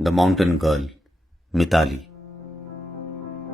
The mountain girl Mitali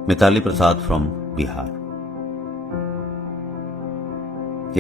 Mitali Prasad from Bihar.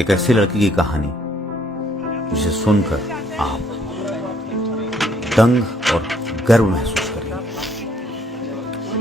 एक ऐसी लड़की की कहानी जिसे सुनकर आप दंग और गर्व महसूस करेंगे।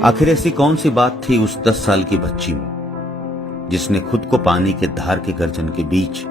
आखिर ऐसी कौन सी बात थी उस 10 साल की बच्ची में जिसने खुद को पानी के धार के गर्जन के बीच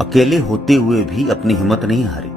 अकेले होते हुए भी अपनी हिम्मत नहीं हारी।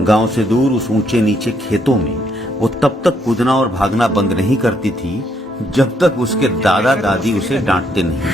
गांव से दूर उस ऊंचे नीचे खेतों में वो तब तक कूदना और भागना बंद नहीं करती थी जब तक उसके दादा दादी उसे डांटते नहीं।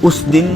उस दिन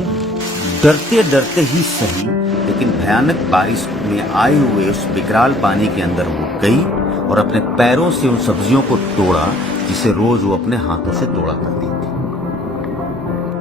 डरते डरते ही सही लेकिन भयानक बारिश में आए हुए उस विकराल पानी के अंदर वो गई और अपने पैरों से उन सब्जियों को तोड़ा जिसे रोज वो अपने हाथों से तोड़ा करती थी।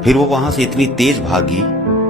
फिर वो वहां से इतनी तेज भागी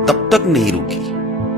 तब तक नहीं रुकी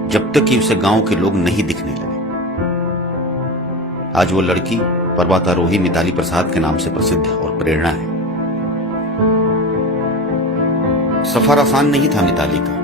जब तक कि उसे गांव के लोग नहीं दिखने लगे। आज वो लड़की पर्वतारोही मिताली प्रसाद के नाम से प्रसिद्ध है और प्रेरणा है। सफर आसान नहीं था मिताली का।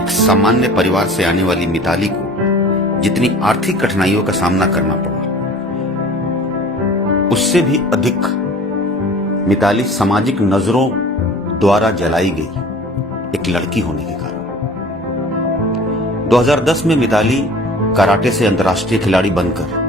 एक सामान्य परिवार से आने वाली मिताली को जितनी आर्थिक कठिनाइयों का सामना करना पड़ा उससे भी अधिक मिताली सामाजिक नजरों द्वारा जलाई गई एक लड़की होने के कारण। 2010 में मिताली कराटे से अंतर्राष्ट्रीय खिलाड़ी बनकर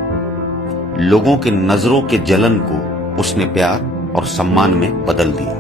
लोगों के नजरों के जलन को उसने प्यार और सम्मान में बदल दिया।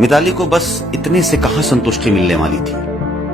मिताली को बस इतने से कहां संतुष्टि मिलने वाली थी।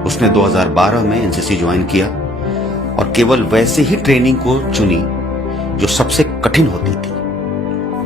उसने 2012 में एनसीसी ज्वाइन किया और केवल वैसे ही ट्रेनिंग को चुनी जो सबसे कठिन होती थी।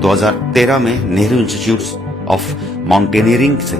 2013 में नेहरू इंस्टीट्यूट ऑफ माउंटेनियरिंग से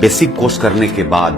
बेसिक कोर्स करने के बाद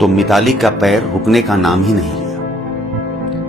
तो मिताली का पैर रुकने का नाम ही नहीं लिया।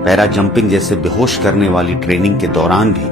पैरा जंपिंग जैसे बेहोश करने वाली ट्रेनिंग के दौरान भी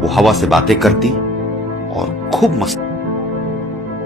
वो हवा से बातें करती और खूब मस्त।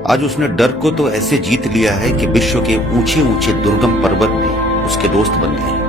आज उसने डर को तो ऐसे जीत लिया है कि विश्व के ऊंचे ऊंचे दुर्गम पर्वत भी उसके दोस्त बन गए।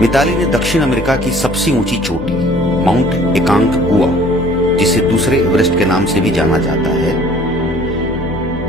मिताली ने दक्षिण अमेरिका की सबसे ऊंची चोटी माउंट एकांकगुआ, जिसे दूसरे एवरेस्ट के नाम से भी जाना जाता है,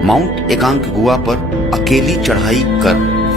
माउंट एकांकगुआ पर अकेली चढ़ाई कर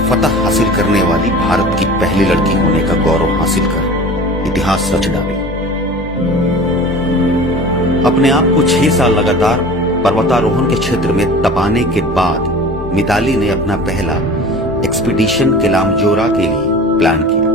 फतह हासिल करने वाली भारत की पहली लड़की होने का गौरव हासिल कर इतिहास रच डाली। अपने आप को 6 साल लगातार पर्वतारोहण के क्षेत्र में तपाने के बाद मिताली ने अपना पहला एक्सपीडिशन किलिमांजारो के लिए प्लान किया,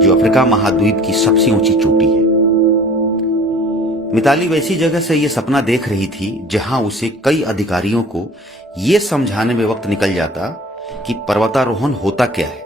जो अफ्रीका महाद्वीप की सबसे ऊंची चोटी है। मिताली वैसी जगह से यह सपना देख रही थी जहां उसे कई अधिकारियों को यह समझाने में वक्त निकल जाता कि पर्वतारोहण होता क्या है।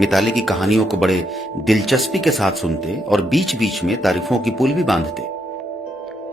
मिताली की कहानियों को बड़े दिलचस्पी के साथ सुनते और बीच बीच में तारीफों की पुल भी बांधते,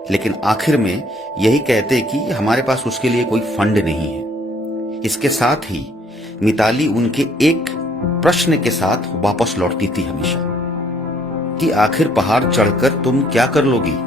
लेकिन आखिर में यही कहते कि हमारे पास उसके लिए कोई फंड नहीं है। इसके साथ ही मिताली उनके एक प्रश्न के साथ वापस लौटती थी हमेशा कि आखिर पहाड़ चढ़कर तुम क्या कर लोगी।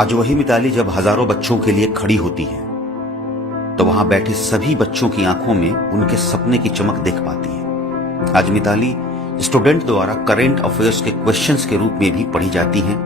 आज वही मिताली जब हजारों बच्चों के लिए खड़ी होती है तो वहां बैठे सभी बच्चों की आंखों में उनके सपने की चमक देख पाती है। आज मिताली स्टूडेंट द्वारा करंट अफेयर्स के क्वेश्चंस के रूप में भी पढ़ी जाती हैं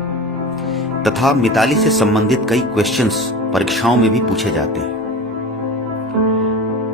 तथा मिताली से संबंधित कई क्वेश्चंस परीक्षाओं में भी पूछे जाते हैं।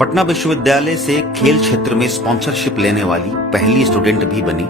पटना विश्वविद्यालय से खेल क्षेत्र में स्पॉन्सरशिप लेने वाली पहली स्टूडेंट भी बनी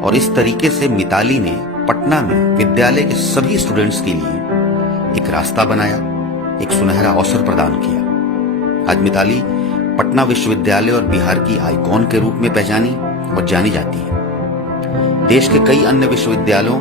और इस तरीके से मिताली ने पटना में विद्यालय के सभी स्टूडेंट्स के लिए एक रास्ता बनाया, एक सुनहरा अवसर प्रदान किया। आज मिताली पटना विश्वविद्यालय और बिहार की आइकॉन के रूप में पहचानी और जानी जाती है। देश के कई अन्य विश्वविद्यालयों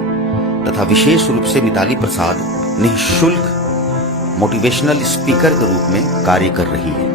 तथा विशेष रूप से मिताली प्रसाद निःशुल्क मोटिवेशनल स्पीकर के रूप में कार्य कर रही है।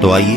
तो आइए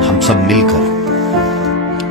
हम सब मिलकर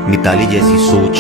मिताली जैसी सोच,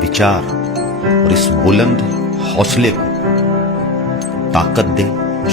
विचार और इस बुलंद हौसले को ताकत दे,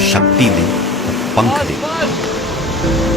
शक्ति दे और पंख दे,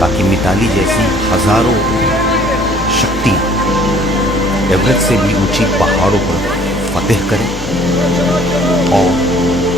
ताकि मिताली जैसी हजारों शक्तियां एवरेस्ट से भी ऊंची पहाड़ों पर फतेह करें और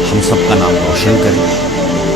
हम सबका नाम रोशन करें,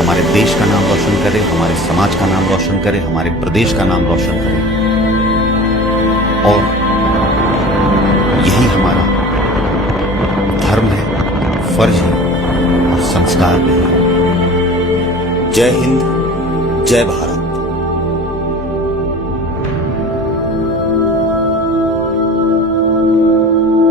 हमारे देश का नाम रोशन करें, हमारे समाज का नाम रोशन करें, हमारे प्रदेश का नाम रोशन करें। और यही हमारा धर्म है, फर्ज है और संस्कार भी है। जय हिंद, जय भारत।